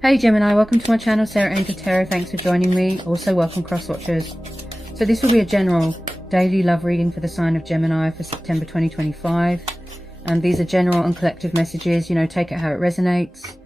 Hey Gemini, welcome to my channel, Sarah Angel Tarot. Thanks for joining me. Also welcome cross watchers. So this will be a general daily love reading for the sign of Gemini for September 2025. And these are general and collective messages, you know, take it how it resonates.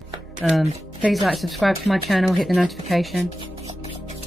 Please like, subscribe to my channel, hit the notification.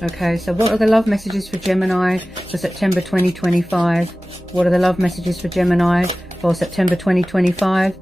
Okay, so what are the love messages for Gemini for September 2025? What are the love messages for Gemini for September 2025?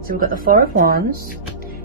So we've got the Four of Wands.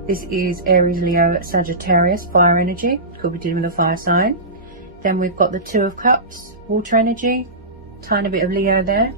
This is Aries, Leo, Sagittarius, fire energy. Could be dealing with a fire sign. Then we've got the Two of Cups, water energy. Tiny bit of Leo there.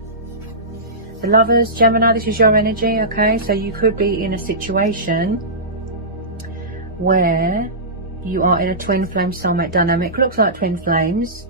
The Lovers, Gemini, this is your energy, okay? So you could be in a situation where you are in a twin flame soulmate dynamic. Looks like twin flames,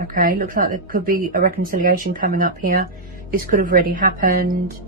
okay? Looks like there could be a reconciliation coming up here. This could have already happened.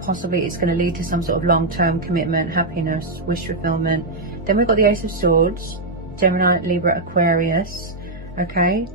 Possibly it's going to lead to some sort of long-term commitment, happiness, wish fulfillment. Then we've got the Ace of Swords, Gemini, Libra, Aquarius, okay?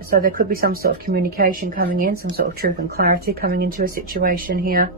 So there could be some sort of communication coming in, some sort of truth and clarity coming into a situation here.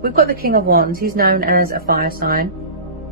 We've got the King of Wands. He's known as a fire sign,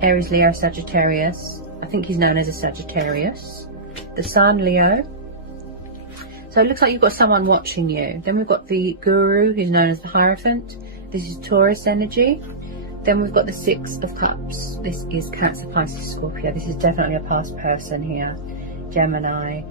Aries, Leo, Sagittarius. I think he's known as a Sagittarius. The Sun, Leo. So it looks like you've got someone watching you. Then we've got the Guru, who's known as the Hierophant. This is Taurus energy. Then we've got the Six of Cups. This is Cancer, Pisces, Scorpio. This is definitely a past person here. Gemini.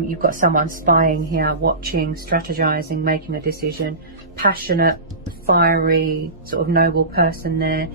You've got someone spying here, watching, strategizing, making a decision. Passionate, fiery, sort of noble person there.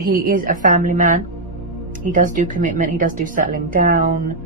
He is a family man. He does do commitment. He does do settling down.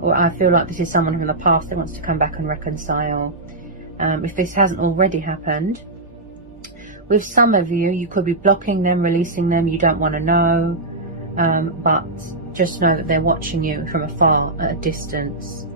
Or I feel like this is someone from the past that wants to come back and reconcile. If this hasn't already happened, with some of you, you could be blocking them, releasing them, you don't want to know, but just know that they're watching you from afar at a distance.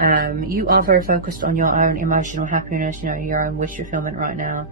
You are very focused on your own emotional happiness, you know, your own wish fulfillment right now,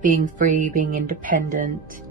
being free, being independent.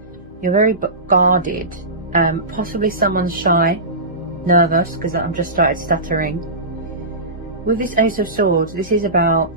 You're very guarded. Possibly someone's shy, nervous, because I'm just started stuttering. With this Ace of Swords, this is about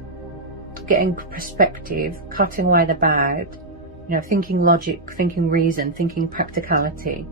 getting perspective, cutting away the bad, you know, thinking logic, thinking reason, thinking practicality.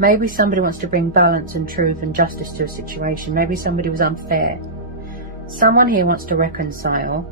Maybe somebody wants to bring balance and truth and justice to a situation. Maybe somebody was unfair. Someone here wants to reconcile.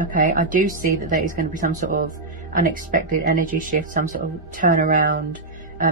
Okay, I do see that there is going to be some sort of unexpected energy shift, some sort of turnaround.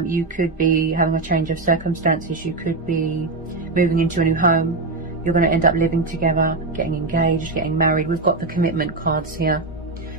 You could be having a change of circumstances. You could be moving into a new home. You're going to end up living together, getting engaged, getting married. We've got the commitment cards here.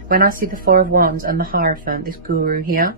When I see the Four of Wands and the Hierophant, this Guru here,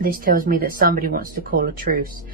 this tells me that somebody wants to call a truce.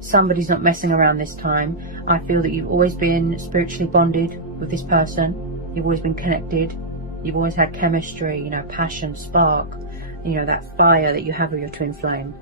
Somebody's not messing around this time. I feel that you've always been spiritually bonded with this person. You've always been connected. You've always had chemistry, you know, passion, spark, you know, that fire that you have with your twin flame.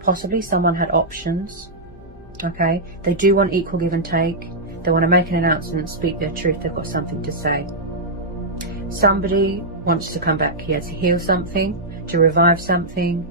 Possibly someone had options, okay? They do want equal give and take. They want to make an announcement, speak their truth. They've got something to say. Somebody wants to come back here to heal something, to revive something,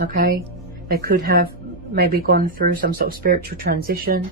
okay? They could have maybe gone through some sort of spiritual transition.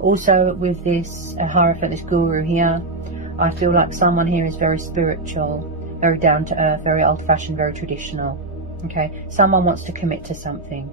Also with this Hierophant, this Guru here, I feel like someone here is very spiritual, very down to earth, very old-fashioned, very traditional. Okay, someone wants to commit to something.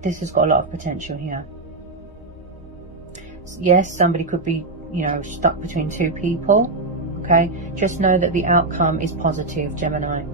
This has got a lot of potential here. Yes, somebody could be, you know, stuck between two people. Okay, just know that the outcome is positive, Gemini.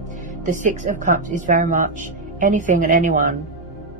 The Six of Cups is very much anything and anyone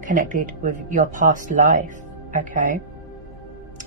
connected with your past life. Okay,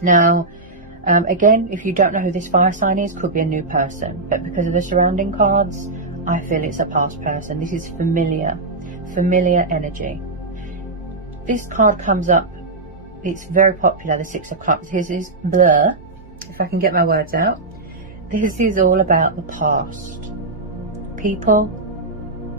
now again, if you don't know who this fire sign is, could be a new person, but because of the surrounding cards, I feel it's a past person. This is familiar energy. This card comes up, it's very popular, the Six of Cups. This is blur, if I can get my words out. This is all about the past. People,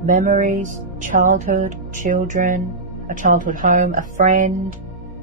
memories, childhood, children, a childhood home, a friend,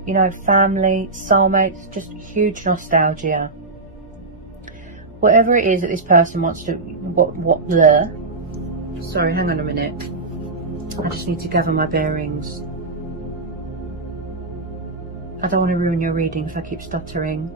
you know, family, soulmates, just huge nostalgia. Whatever it is that this person wants to, blur. Sorry, hang on a minute. I just need to gather my bearings. I don't want to ruin your reading if I keep stuttering.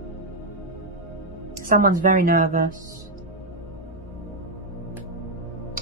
Someone's very nervous.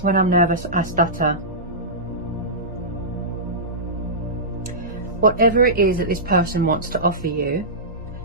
When I'm nervous, I stutter. whatever it is that this person wants to offer you,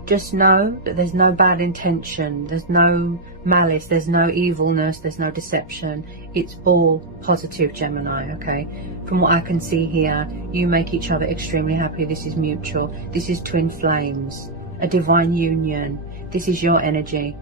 just know that there's no bad intention, there's no malice, there's no evilness, there's no deception. It's all positive, Gemini, okay? From what I can see here, you make each other extremely happy. This is mutual. This is twin flames, a divine union. This is your energy.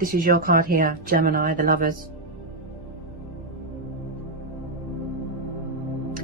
This is your card here, Gemini, the Lovers.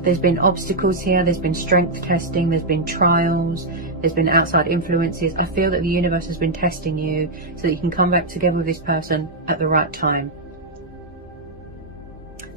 There's been obstacles here, there's been strength testing, there's been trials, there's been outside influences. I feel that the universe has been testing you so that you can come back together with this person at the right time.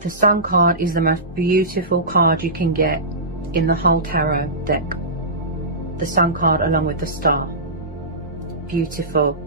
The Sun card is the most beautiful card you can get in the whole tarot deck. The Sun card along with the Star. Beautiful.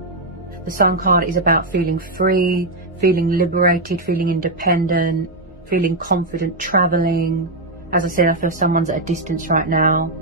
The Sun card is about feeling free, feeling liberated, feeling independent, feeling confident, traveling. As I said, I feel someone's at a distance right now.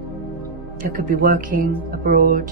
They could be working abroad.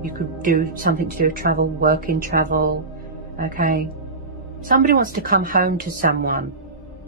You could do something to do with travel, work in travel. Okay. Somebody wants to come home to someone.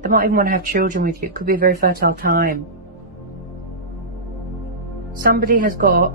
They might even want to have children with you. It could be a very fertile time. Somebody has got,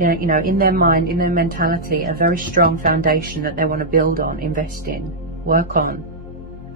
you know, in their mind, in their mentality, a very strong foundation that they want to build on, invest in, work on.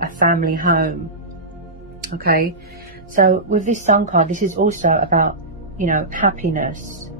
A family home. Okay. So with this Sun card, this is also about, you know, happiness,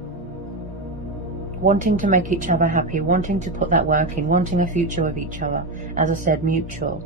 wanting to make each other happy, wanting to put that work in, wanting a future with each other. As I said, mutual.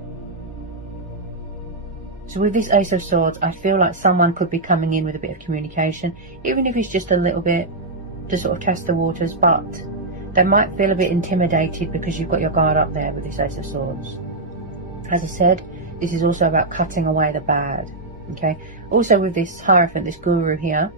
So with this Ace of Swords, I feel like someone could be coming in with a bit of communication, even if it's just a little bit to sort of test the waters, but they might feel a bit intimidated because you've got your guard up there with this Ace of Swords. As I said, this is also about cutting away the bad. Okay. Also with this Hierophant, this Guru here,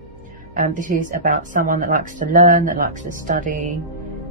this is about someone that likes to learn, that likes to study.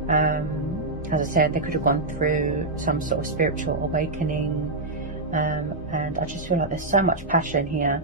As I said, they could have gone through some sort of spiritual awakening, and I just feel like there's so much passion here.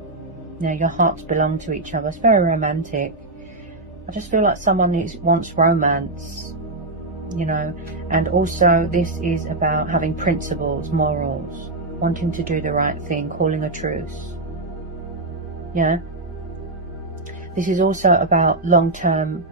You know, your hearts belong to each other. It's very romantic. I just feel like someone wants romance, you know. And also this is about having principles, morals, wanting to do the right thing, calling a truce. Yeah. This is also about long-term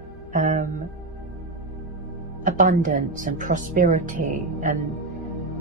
abundance and prosperity, and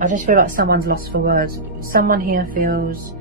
I just feel like someone's lost for words. Someone here feels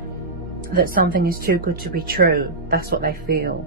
that something is too good to be true. That's what they feel.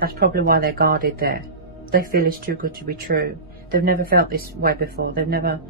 That's probably why they're guarded there. They feel it's too good to be true. They've never felt this way before. They've never,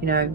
you know,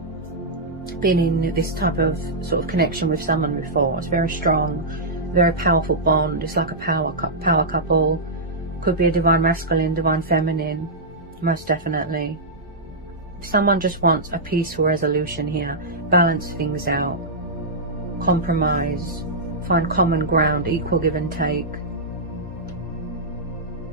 been in this type of sort of connection with someone before. It's very strong, very powerful bond. It's like a power couple. Could be a divine masculine, divine feminine, most definitely. Someone just wants a peaceful resolution here, balance things out, compromise, find common ground, equal give and take.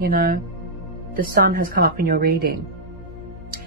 You know, the Sun has come up in your reading.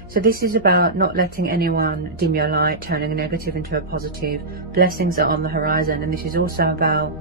So this is about not letting anyone dim your light, turning a negative into a positive. Blessings are on the horizon, and this is also about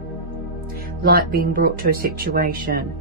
light being brought to a situation.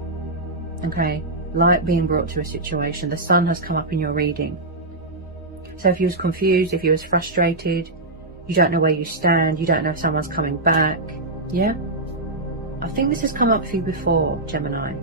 Okay, light being brought to a situation. The Sun has come up in your reading. So if you was confused, if you was frustrated, you don't know where you stand, you don't know if someone's coming back, yeah? I think this has come up for you before, Gemini.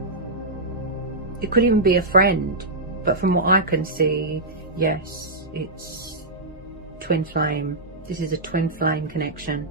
It could even be a friend, but from what I can see, yes, it's twin flame. This is a twin flame connection.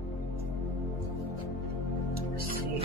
Let's see.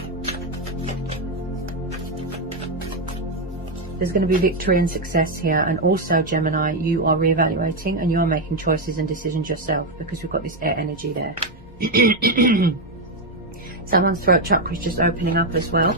There's going to be victory and success here, and also, Gemini, you are reevaluating and you are making choices and decisions yourself, because we've got this air energy there. Someone's throat chakra is just opening up as well.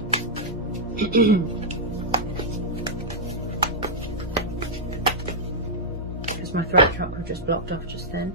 Because my throat chakra just blocked off just then.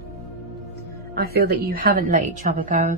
I feel that you haven't let each other go.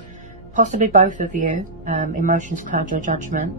Possibly both of you. Emotions cloud your judgment.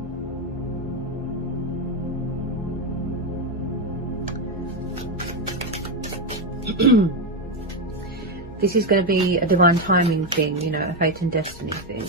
This is going to be a divine timing thing, you know, a fate and destiny thing.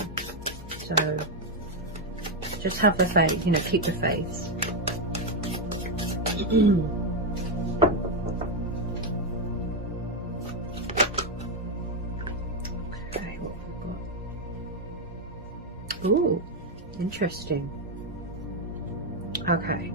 So just have the faith, you know, keep the faith. Okay, what have we got? Ooh, interesting. Okay.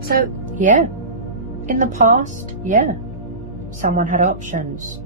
So, yeah, in the past, yeah, someone had options.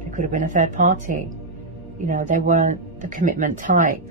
They could have been a third party. You know, they weren't the commitment type.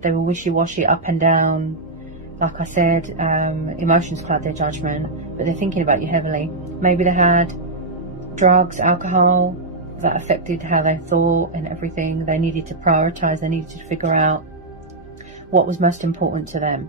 They were wishy-washy, up and down. Like I said, emotions cloud their judgment, but they're thinking about you heavily. Maybe they had drugs, alcohol, that affected how they thought and everything. They needed to prioritize. They needed to figure out what was most important to them.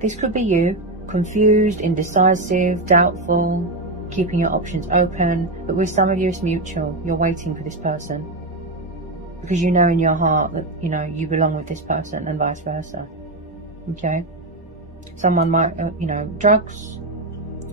This could be you, confused, indecisive, doubtful, keeping your options open. But with some of you, it's mutual. You're waiting for this person because you know in your heart that, you know, you belong with this person, and vice versa. Okay? Someone might, you know, drugs,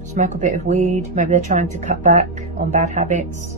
smoke a bit of weed. Maybe they're trying to cut back on bad habits.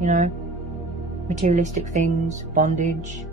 You know, materialistic things, bondage.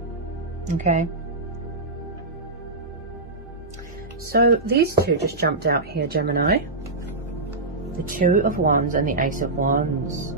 Okay? So these two just jumped out here, Gemini. The Two of Wands and the Ace of Wands.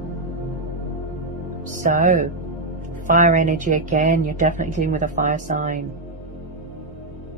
So, fire energy again. You're definitely dealing with a fire sign.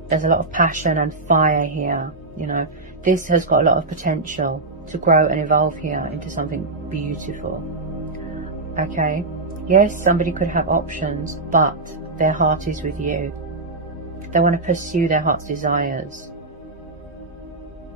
There's a lot of passion and fire here. You know, this has got a lot of potential to grow and evolve here into something beautiful. Okay? Yes, somebody could have options, but their heart is with you. They want to pursue their heart's desires.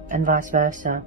And vice versa.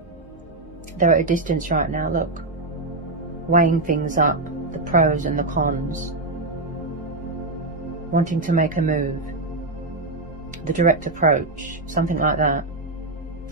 They're at a distance right now, look. Weighing things up, the pros and the cons. Wanting to make a move. The direct approach, something like that.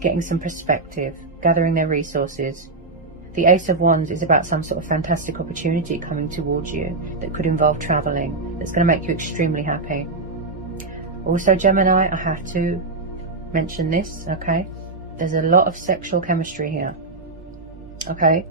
Getting some perspective, gathering their resources. The Ace of Wands is about some sort of fantastic opportunity coming towards you that could involve traveling, that's going to make you extremely happy. Also, Gemini, I have to mention this, okay? There's a lot of sexual chemistry here, okay?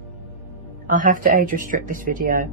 I'll have to age restrict this video,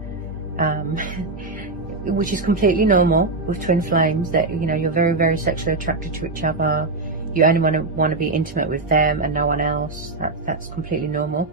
which is completely normal with twin flames, that, you know, you're very, very sexually attracted to each other. You only want to be intimate with them and no one else. That's completely normal,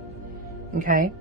okay?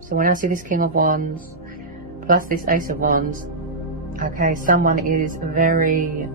So when I see this King of Wands plus this Ace of Wands, okay, someone is very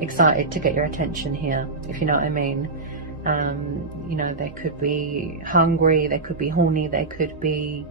excited to get your attention here, if you know what I mean. You know, they could be hungry, they could be horny, they could be,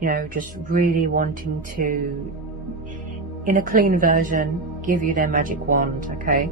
you know, just really wanting to, in a clean version, give you their magic wand, okay?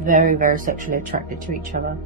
Very, very sexually attracted to each other.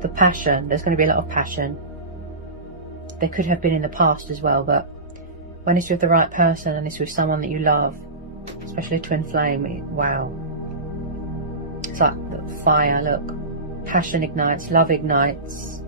The passion, there's going to be a lot of passion. They could have been in the past as well, but when it's with the right person and it's with someone that you love, especially a twin flame, wow. It's like the fire, look. Passion ignites, love ignites.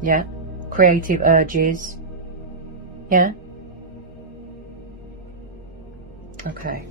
Yeah? Creative urges. Yeah? Okay.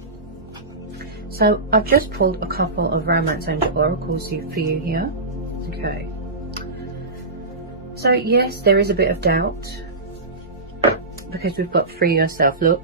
So I've just pulled a couple of romance angel oracles for you here. Okay. So yes, there is a bit of doubt because we've got free yourself. Look,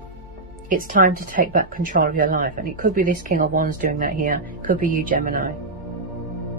it's time to take back control of your life, and it could be this King of Wands doing that here. It could be you, Gemini.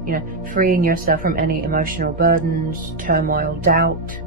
You know, freeing yourself from any emotional burdens, turmoil, doubt,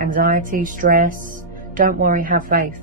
anxiety, stress. Don't worry, have faith.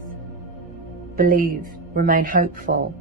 Believe, remain hopeful.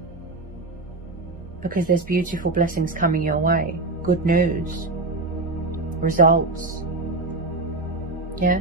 Because there's beautiful blessings coming your way. Good news. Results. Yeah?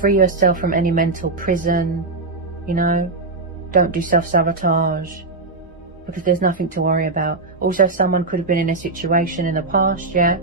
Free yourself from any mental prison. You know? Don't do self-sabotage. Because there's nothing to worry about. Also, someone could have been in a situation in the past, yeah?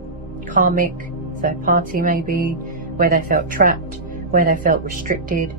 Karmic, third party maybe, where they felt trapped, where they felt restricted.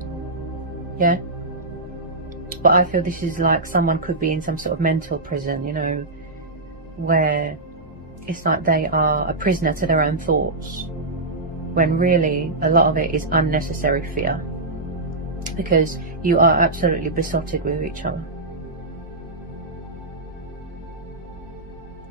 Yeah? But I feel this is like someone could be in some sort of mental prison, you know, where it's like they are a prisoner to their own thoughts, when really a lot of it is unnecessary fear, because you are absolutely besotted with each other.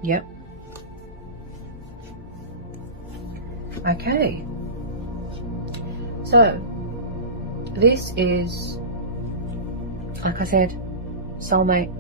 Yep. Okay. So, this is, like I said, soulmate.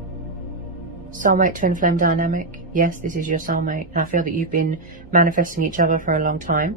Soulmate twin flame dynamic. Yes, this is your soulmate. I feel that you've been manifesting each other for a long time.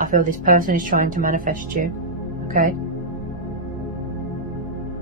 I feel this person is trying to manifest you. Okay?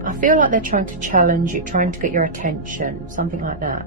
I feel like they're trying to challenge you, trying to get your attention. Something like that.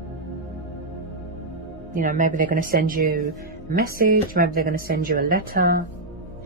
You know, maybe they're going to send you a message. Maybe they're going to send you a letter.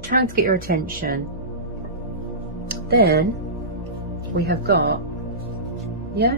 trying to get your attention. Then we have got, yeah,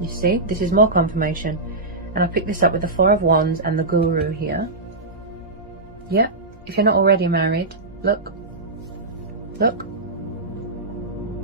you see, this is more confirmation. And I picked this up with the Four of Wands and the Guru here. Yeah, if you're not already married, look, look.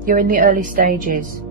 You're in the early stages.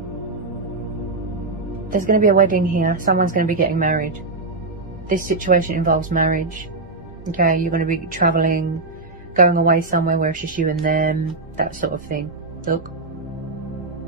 There's going to be a wedding here. Someone's going to be getting married. This situation involves marriage. Okay, you're going to be traveling, going away somewhere where it's just you and them, that sort of thing. Look.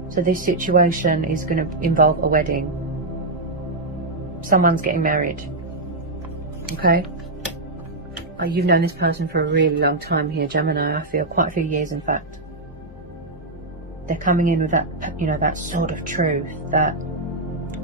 So this situation is going to involve a wedding. Someone's getting married. Okay. You've known this person for a really long time here, Gemini. I feel quite a few years, in fact. They're coming in with that, you know, that sort of truth, that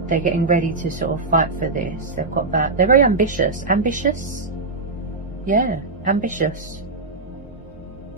they're getting ready to sort of fight for this. They've got that. They're very ambitious. Ambitious? Yeah, ambitious.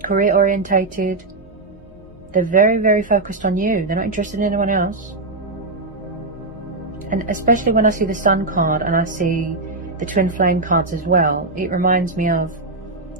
Career orientated. They're very, very focused on you. They're not interested in anyone else. And especially when I see the Sun card and I see the Twin Flame cards as well, it reminds me of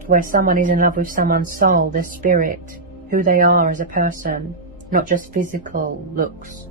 where someone is in love with someone's soul, their spirit, who they are as a person, not just physical looks.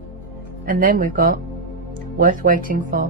And then we've got worth waiting for.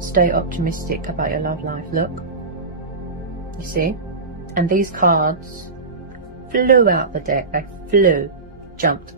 Stay optimistic about your love life. Look, you see, and these cards flew out the deck. They flew, jumped.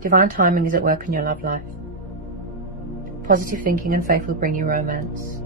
Divine timing is at work in your love life. Positive thinking and faith will bring you romance.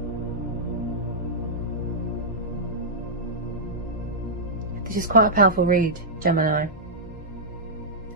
This is quite a powerful read, Gemini.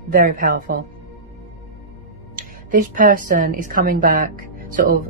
Very powerful. This person is coming back, sort of,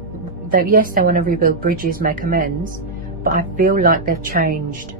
yes, they want to rebuild bridges, make amends, but I feel like they've changed.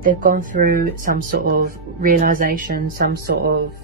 They've gone through some sort of realization, some sort of,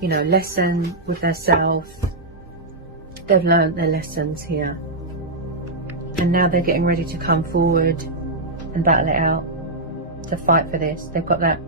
you know, lesson with themselves. They've learned their lessons here. And now they're getting ready to come forward and battle it out, to fight for this. They've got that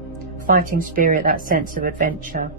fighting spirit, that sense of adventure.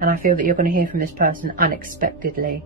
And I feel that you're going to hear from this person unexpectedly.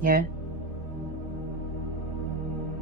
Yeah?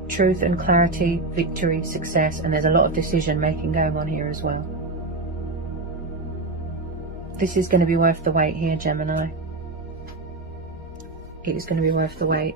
Truth and clarity, victory, success, and there's a lot of decision making going on here as well. This is going to be worth the wait here, Gemini. It is going to be worth the wait.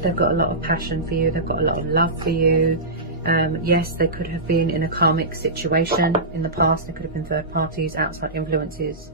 They've got a lot of passion for you. They've got a lot of love for you. Yes, they could have been in a karmic situation in the past. There could have been third parties, outside influences.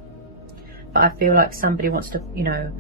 But I feel like somebody wants to, you know,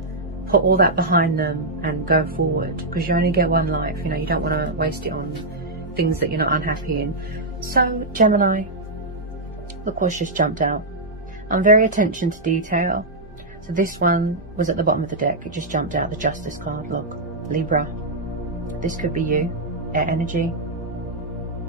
put all that behind them and go forward. Because you only get one life. You know, you don't want to waste it on things that you're not unhappy in. So, Gemini, look what's just jumped out. I'm very attention to detail. So this one was at the bottom of the deck. It just jumped out, the Justice card. Look, Libra. This could be you, air energy.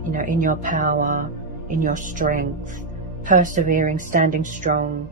You know, in your power, in your strength, persevering, standing strong,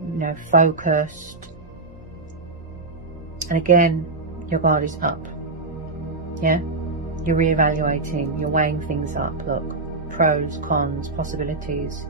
you know, focused. And again, your guard is up. Yeah? You're reevaluating, you're weighing things up. Look, pros, cons, possibilities.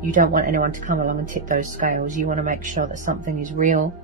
You don't want anyone to come along and tip those scales. You want to make sure that something is real,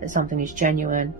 that something is genuine,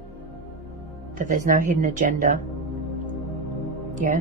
that there's no hidden agenda. Yeah?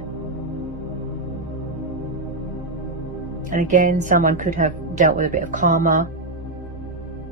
And again, someone could have dealt with a bit of karma,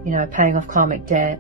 you know, paying off karmic debt.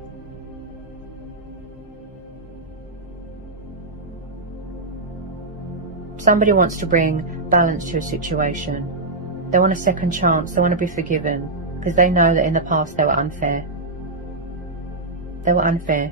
Somebody wants to bring balance to a situation. They want a second chance. They want to be forgiven because they know that in the past they were unfair. They were unfair.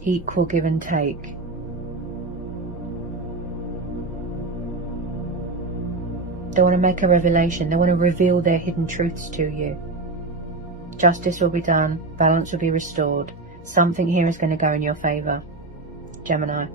Equal give and take. They want to make a revelation. They want to reveal their hidden truths to you. Justice will be done. Balance will be restored. Something here is going to go in your favor, Gemini.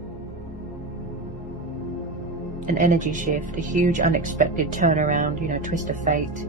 An energy shift, a huge unexpected turnaround, you know, twist of fate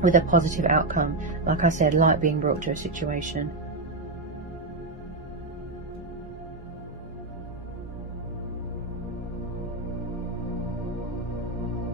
with a positive outcome. Like I said, light being brought to a situation.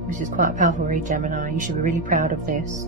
This is quite a powerful read, Gemini. You should be really proud of this.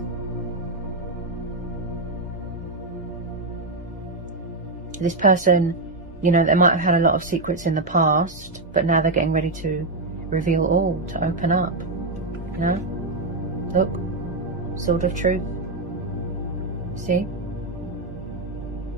This person, you know, they might have had a lot of secrets in the past, but now they're getting ready to reveal all, to open up. You know? Look, sword of truth. See?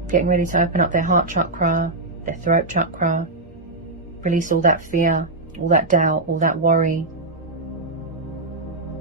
Getting ready to open up their heart chakra, their throat chakra, release all that fear, all that doubt, all that worry,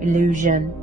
illusion,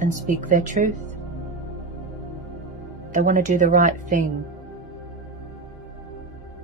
and speak their truth. They want to do the right thing.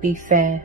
Be fair.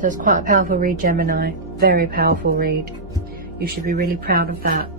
So it's quite a powerful read, Gemini. Very powerful read. You should be really proud of that.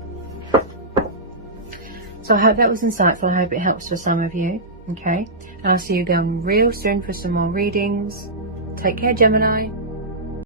So I hope that was insightful. I hope it helps for some of you. Okay. And I'll see you again real soon for some more readings. Take care, Gemini.